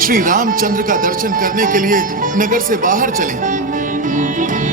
श्री रामचंद्र का दर्शन करने के लिए नगर से बाहर चले।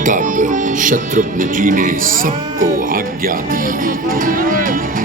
तब शत्रुघ्न जी ने सबको आज्ञा दी।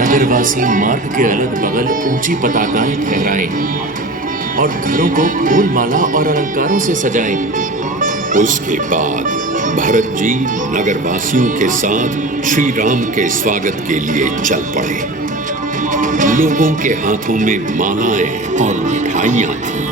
नगरवासी मार्ग के अलग बगल ऊंची पताकाएं फहराएं और घरों को फूल माला और अलंकारों से सजाएं। उसके बाद भरत जी नगरवासियों के साथ श्री राम के स्वागत के लिए चल पड़े। लोगों के हाथों में मालाएं और मिठाइयां थीं।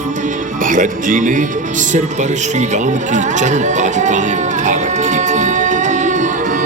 भरत जी ने सिर पर श्री राम की चरण पादुकाएं उठा रखी थीं।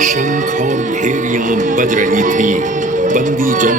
शंख और भेरियां बज रही थीं। बंदी जन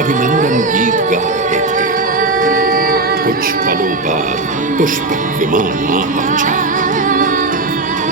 अभिनंदन गीत गा रहे थे। कुछ पलों बाद पुष्पक विमान आ पहुंचा।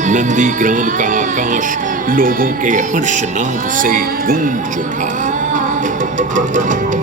नंदीग्राम का आकाश लोगों के हर्षनाद से गूंज उठा।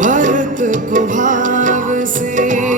भरत को भाव से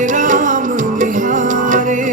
राम निहारे,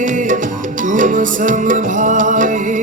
तुम सम भाई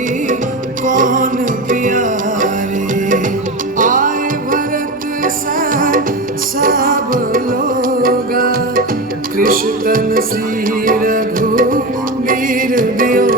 कौन प्यारे। आए भरत सन सब लोगा, कृष्ण तन सी रघुबीर दियो।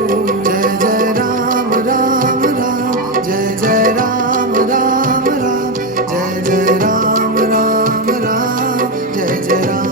जय जय राम राम राम, जय जय राम राम राम, जय जय राम राम राम, जय जय राम।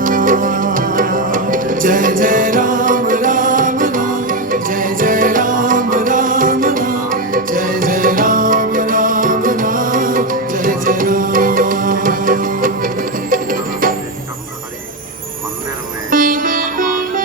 जय जय राम राम राम, जय जय राम राम राम, जय जय राम राम राम, जय जय राम।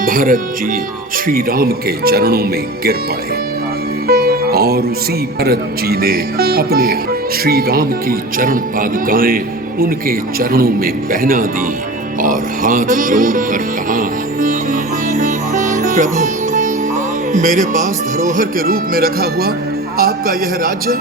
भरत जी श्री राम के चरणों में गिर पड़े और उसी भरत जी ने अपने श्री राम की चरण पादुकाएं उनके चरणों में पहना दी और हाथ जोड़कर कहा, प्रभु, मेरे पास धरोहर के रूप में रखा हुआ आपका यह राज्य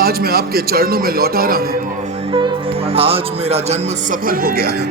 आज मैं आपके चरणों में लौटा रहा हूं। आज मेरा जन्म सफल हो गया है।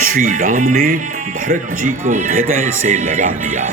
श्री राम ने भरत जी को हृदय से लगा लिया।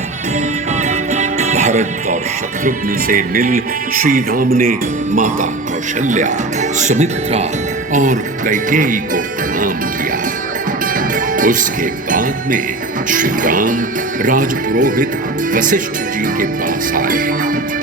भरत और शत्रुघ्न से मिल श्री राम ने माता कौशल्या, सुमित्रा और कैकेयी को प्रणाम किया। उसके बाद में श्री राम राजपुरोहित वशिष्ठ जी के पास आए।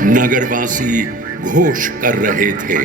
नगरवासी घोष कर रहे थे,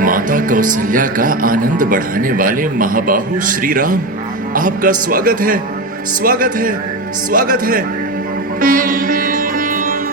माता कौशल्या का आनंद बढ़ाने वाले महाबाहु श्री राम, आपका स्वागत है, स्वागत है, स्वागत है।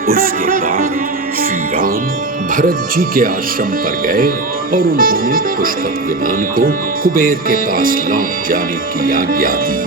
उसके बाद श्री राम भरत जी के आश्रम पर गए और उन्होंने पुष्पक विमान को कुबेर के पास लौट जाने की आज्ञा दी।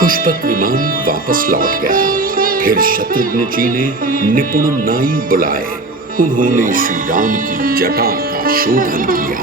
पुष्पक विमान वापस लौट गया। फिर शत्रुघ्न जी ने निपुण नाई बुलाए। उन्होंने श्री राम की जटा का शोधन किया।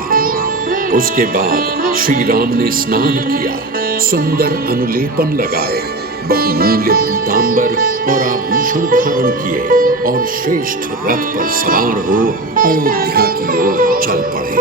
उसके बाद श्री राम ने स्नान किया, सुंदर अनुलेपन लगाए, बहुमूल्य पीतांबर और आभूषण धारण किए और श्रेष्ठ रथ पर सवार हो अयोध्या की ओर चल पड़े।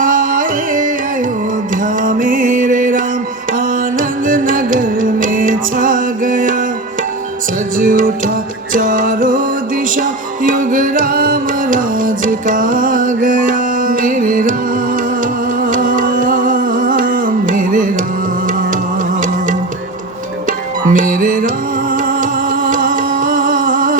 आए अयोध्या मेरे राम, आनंद नगर में छा गया। सज उठा चारों दिशा, युग राम राज का गया। मेरे राम, मेरे राम, मेरे राम,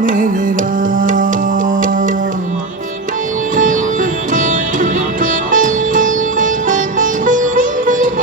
मेरे राम।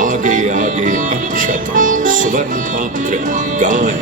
आगे आगे अक्षत, स्वर्ण पात्र, गाय,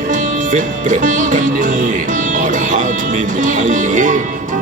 विप्र, कन्याएं और हाथ में मिठाई लिए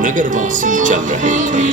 नगरवासी चल रहे थे।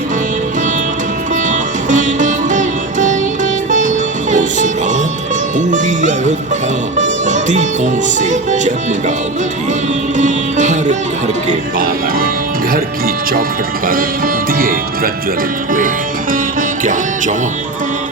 उस रात पूरी अयोध्या दीपों से जगमगा उठी। हर घर के बाहर, घर की चौखट पर दिए प्रज्वलित हुए। क्या चौक,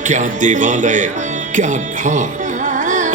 क्या देवालय, क्या घाट,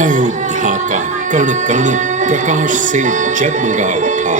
अयोध्या का कण कण प्रकाश से जगमगा उठा।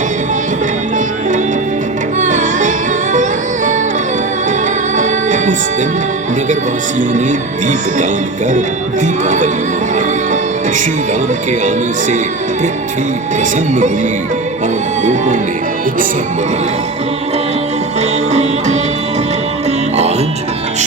उस दिन नगरवासियों ने दीपदान कर दीपावली मनाई। श्री राम के आने से पृथ्वी प्रसन्न हुई और लोगों ने उत्सव मनाया।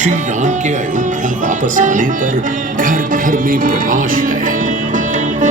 श्री राम के अयोध्या वापस आने पर घर घर में प्रकाश है।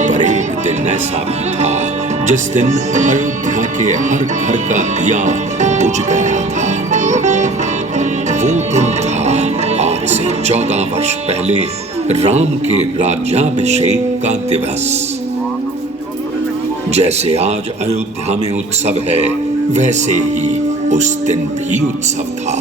पर एक दिन ऐसा भी था जिस दिन अयोध्या के हर घर का दिया बुझ गया था। वो दिन था आज से 14 वर्ष पहले राम के राज्याभिषेक का दिवस। जैसे आज अयोध्या में उत्सव है, वैसे ही उस दिन भी उत्सव था।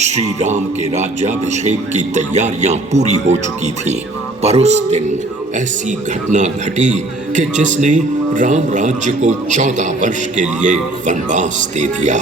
श्री राम के राज्याभिषेक की तैयारियां पूरी हो चुकी थीं, पर उस दिन ऐसी घटना घटी कि जिसने राम राज्य को 14 वर्ष के लिए वनवास दे दिया।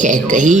कैकई,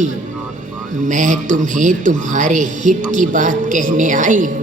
मैं तुम्हें तुम्हारे हित की बात कहने आई हूँ।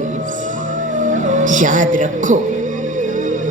याद रखो,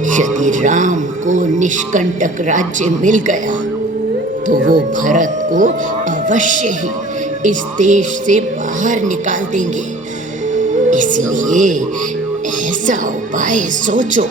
यदि राम को निष्कंटक राज्य मिल गया तो वो भरत को अवश्य ही इस देश से बाहर निकाल देंगे। इसलिए ऐसा उपाय सोचो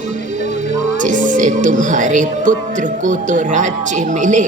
जिससे तुम्हारे पुत्र को तो राज्य मिले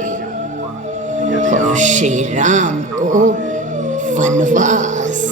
और श्री राम को वनवास।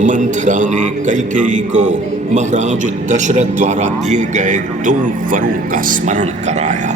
मंथरा ने कैकेयी को महाराज दशरथ द्वारा दिए गए 2 वरों का स्मरण कराया।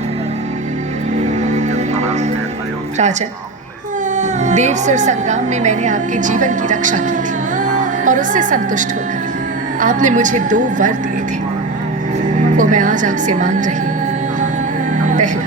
राजन, देवसुर संग्राम में मैंने आपके जीवन की रक्षा की थी और उससे संतुष्ट होकर आपने मुझे 2 वर दिए थे। वो मैं आज आपसे मांग रही हूँ। पहला,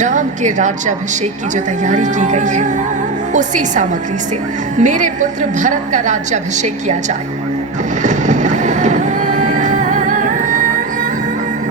राम के राज्याभिषेक की जो तैयारी की गई है, उसी सामग्री से मेरे पुत्र भरत का राज्याभिषेक किया जाए।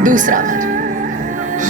दूसरा वर,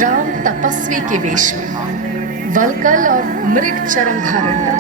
राम तपस्वी के वेश में वल्कल और मृग चरण धारण कर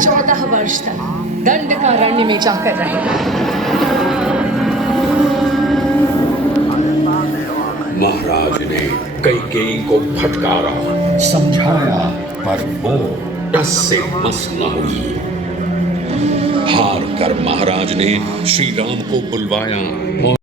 14 वर्ष तक दंडकारण्य में जाकर रहेगा। महाराज ने कैकेयी को फटकारा, समझाया, पर वो टस से मस न हुई। हार कर महाराज ने श्री राम को बुलवाया और